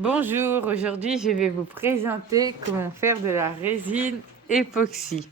Bonjour, aujourd'hui je vais vous présenter comment faire de la résine époxy.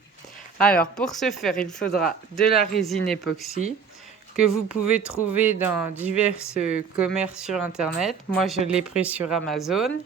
Alors pour ce faire, il faudra de la résine époxy que vous pouvez trouver dans divers commerces sur internet. Moi je l'ai pris sur Amazon.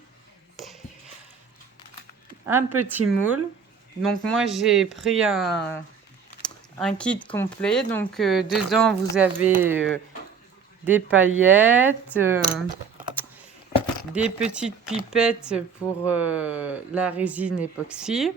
Un petit moule. Donc moi j'ai pris un kit complet. Donc dedans vous avez des paillettes. Des petites pipettes pour la résine époxy.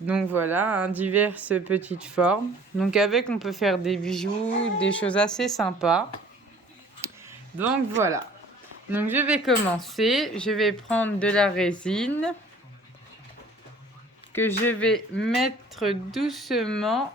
Donc voilà, diverses petites formes. Donc avec, on peut faire des bijoux, des choses assez sympas. Donc voilà. Donc je vais commencer. Je vais prendre de la résine que je vais mettre doucement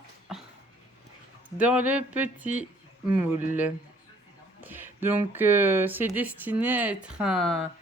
dans le petit moule. Donc c'est destiné à être un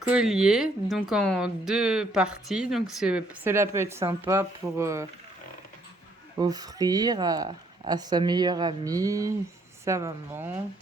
collier, donc en deux parties. Donc cela peut être sympa pour offrir à sa meilleure amie, sa maman.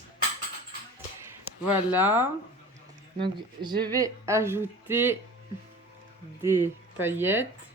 Voilà. Donc je vais ajouter des paillettes.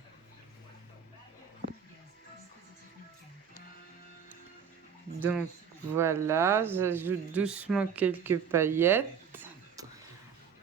Donc voilà, j'ajoute doucement quelques paillettes.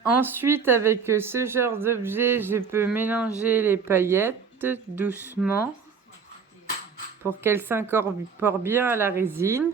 Ensuite, avec ce genre d'objet, je peux mélanger les paillettes doucement pour qu'elles s'incorporent bien à la résine.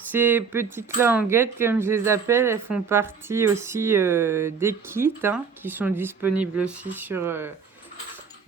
Ces petites languettes, comme je les appelle, elles font partie aussi des kits qui sont disponibles aussi sur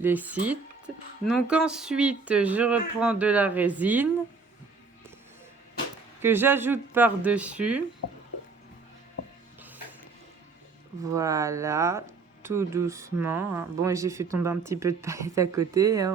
les sites. Donc ensuite, je reprends de la résine que j'ajoute par-dessus. Voilà, tout doucement. Bon, j'ai fait tomber un petit peu de paillettes à côté,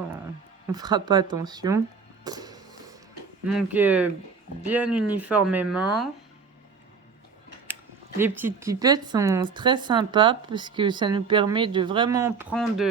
on fera pas attention. Donc, bien uniformément. Les petites pipettes sont très sympas parce que ça nous permet de vraiment prendre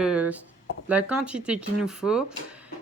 la quantité qu'il nous faut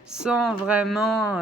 sans vraiment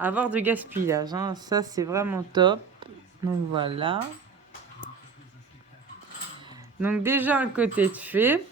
avoir de gaspillage. Ça, c'est vraiment top. Donc, voilà. Donc déjà un côté de fait.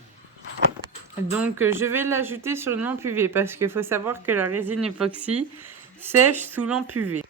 Donc je vais l'ajouter sur une lampe UV parce qu'il faut savoir que la résine époxy sèche sous lampe UV.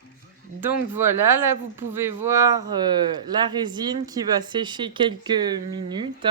Donc voilà, là vous pouvez voir la résine qui va sécher quelques minutes.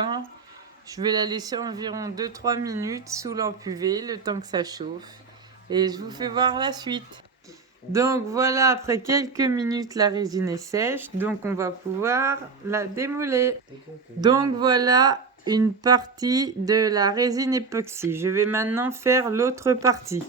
Je vais la laisser environ 2-3 minutes sous lampe UV, le temps que ça chauffe. Et je vous fais voir la suite. Donc voilà, après quelques minutes, la résine est sèche. Donc on va pouvoir la démouler. Donc voilà une partie de la résine époxy. Je vais maintenant faire l'autre partie.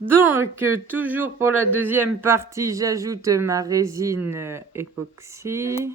Donc toujours pour la deuxième partie, j'ajoute ma résine époxy.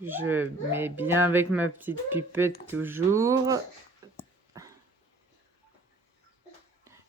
Je mets bien avec ma petite pipette toujours.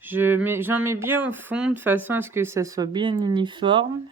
J'en mets bien au fond de façon à ce que ça soit bien uniforme.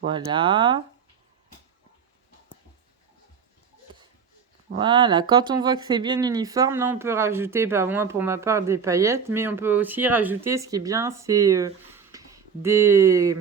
Voilà. Voilà, quand on voit que c'est bien uniforme, là on peut rajouter, moi pour ma part, des paillettes, mais on peut aussi rajouter, ce qui est bien, c'est des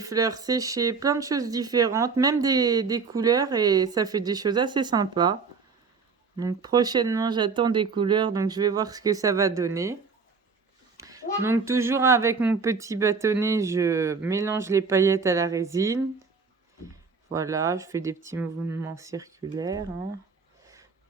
fleurs séchées, plein de choses différentes, même des couleurs, et ça fait des choses assez sympas. Donc prochainement, j'attends des couleurs, donc je vais voir ce que ça va donner. Donc toujours avec mon petit bâtonnet, je mélange les paillettes à la résine. Voilà, je fais des petits mouvements circulaires.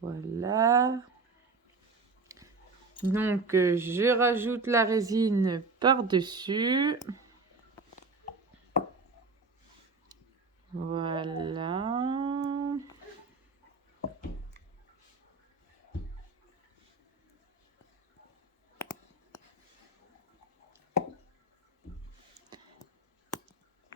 Voilà. Donc, je rajoute la résine par-dessus. Voilà.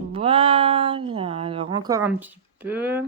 Voilà. Alors, encore un petit peu.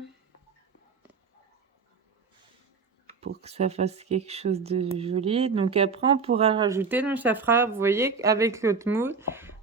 Pour que ça fasse quelque chose de joli. Donc après, on pourra rajouter, donc ça fera, vous voyez, avec l'autre moule,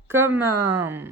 comme un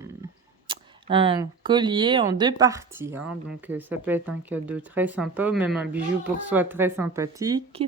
collier en deux parties. Donc ça peut être un cadeau très sympa ou même un bijou pour soi très sympathique.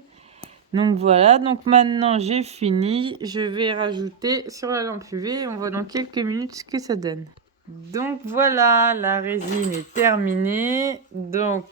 Donc voilà, donc maintenant j'ai fini. Je vais rajouter sur la lampe UV et on voit dans quelques minutes ce que ça donne. Donc voilà, la résine est terminée. Donc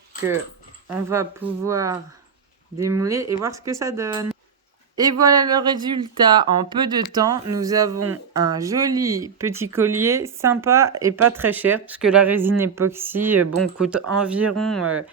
on va pouvoir démouler et voir ce que ça donne. Et voilà le résultat. En peu de temps, nous avons un joli petit collier sympa et pas très cher parce que la résine époxy coûte environ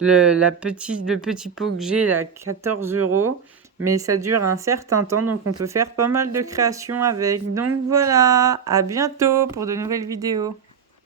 le petit pot que j'ai là 14 €. Mais ça dure un certain temps, donc on peut faire pas mal de créations avec. Donc voilà, à bientôt pour de nouvelles vidéos.